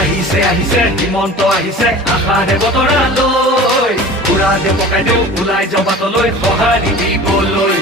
আহিছে আহিছে হিমন্ত আহিছে আশাৰে বতৰালৈ পুৰা দে পকাই দেও ওলাই যাওঁ বাটলৈ সঁহাৰি দিবলৈ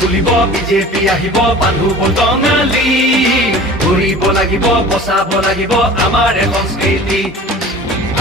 তুলিব বিজেপি আহিব বান্ধু বটঙালী ঘূৰিব লাগিব বচাব লাগিব আমাৰ সংস্কৃতি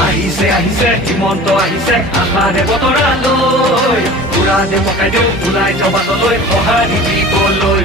আহিছে আহিছে হিমন্ত আহিছে আশাৰে বতৰালৈ পুৰা দে পকাই দেও ওলাই যাওঁ বাটলৈ সঁহাৰি দিবলৈ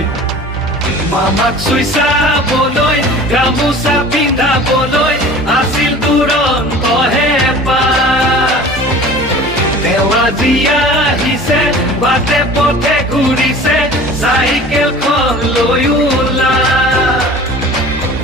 মামাক চুই চাবলৈ গামোচা পিন্ধাবলৈ আছিল দুৰন্ত হেঁপাহ তেওঁ আজি আহিছে বাটে পথে ঘূৰিছে চাইকেলখন লৈ ওলা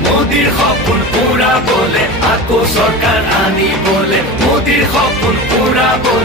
মোদীৰ সপোন পুৰাবলে আকৌ চৰকাৰ আনিবলে মোদীৰ সপোন পুৰাবলে